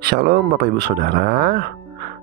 Shalom Bapak Ibu Saudara.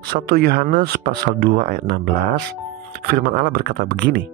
1 Yohanes pasal 2 ayat 16, firman Allah berkata begini,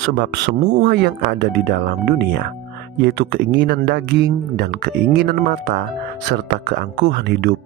sebab semua yang ada di dalam dunia, yaitu keinginan daging dan keinginan mata serta keangkuhan hidup,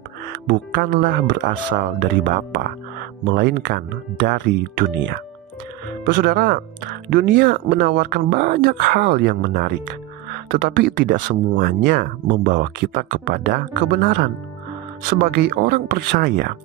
bukanlah berasal dari Bapa, melainkan dari dunia. Saudara, dunia menawarkan banyak hal yang menarik, tetapi tidak semuanya membawa kita kepada kebenaran. Sebagai orang percaya,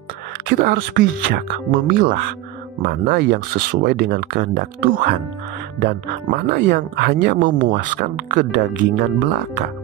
kita harus bijak memilah mana yang sesuai dengan kehendak Tuhan dan mana yang hanya memuaskan kedagingan belaka.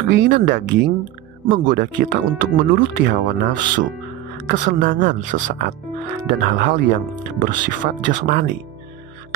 Keinginan daging menggoda kita untuk menuruti hawa nafsu, kesenangan sesaat, dan hal-hal yang bersifat jasmani.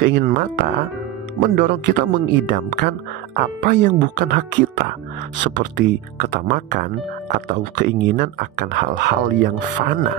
Keinginan mata mendorong kita mengidamkan apa yang bukan hak kita, seperti ketamakan atau keinginan akan hal-hal yang fana.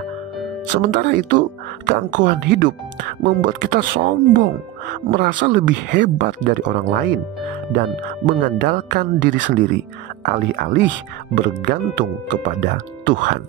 Sementara itu, keangkuhan hidup membuat kita sombong, merasa lebih hebat dari orang lain, dan mengandalkan diri sendiri, alih-alih bergantung kepada Tuhan.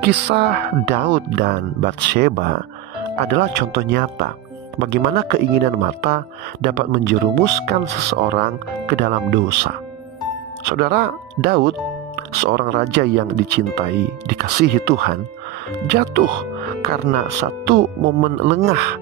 Kisah Daud dan Batsheba adalah contoh nyata bagaimana keinginan mata dapat menjerumuskan seseorang ke dalam dosa. Saudara, Daud, seorang raja yang dicintai, dikasihi Tuhan, jatuh karena satu momen lengah.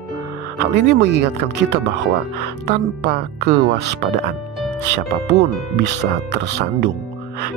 Hal ini mengingatkan kita bahwa tanpa kewaspadaan, siapapun bisa tersandung.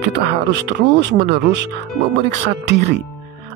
Kita harus terus-menerus memeriksa diri.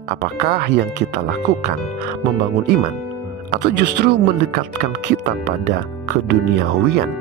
Apakah yang kita lakukan membangun iman, atau justru mendekatkan kita pada keduniawian?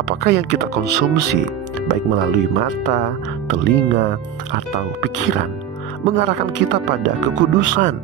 Apakah yang kita konsumsi, baik melalui mata, telinga, atau pikiran, mengarahkan kita pada kekudusan,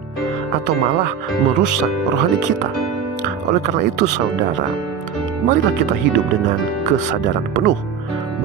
atau malah merusak rohani kita? Oleh karena itu saudara, marilah kita hidup dengan kesadaran penuh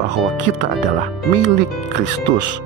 bahwa kita adalah milik Kristus.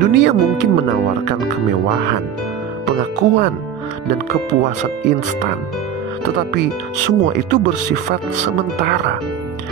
Dunia mungkin menawarkan kemewahan, pengakuan, dan kepuasan instan, tetapi semua itu bersifat sementara.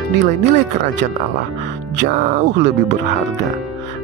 Nilai-nilai kerajaan Allah jauh lebih berharga: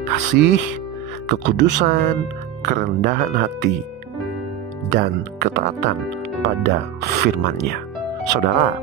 kasih, kekudusan, kerendahan hati, dan ketaatan pada firman-Nya. Saudara,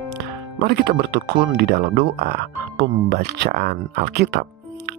mari kita bertekun di dalam doa, pembacaan Alkitab,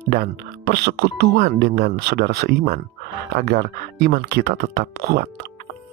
dan persekutuan dengan saudara seiman, agar iman kita tetap kuat.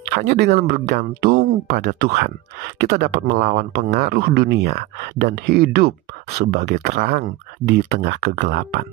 Hanya dengan bergantung pada Tuhan, kita dapat melawan pengaruh dunia dan hidup sebagai terang di tengah kegelapan.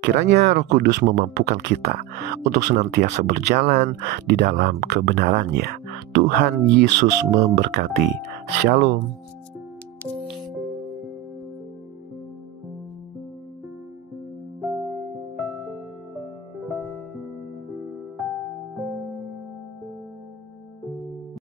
Kiranya Roh Kudus memampukan kita untuk senantiasa berjalan di dalam kebenaran-Nya. Tuhan Yesus memberkati. Shalom.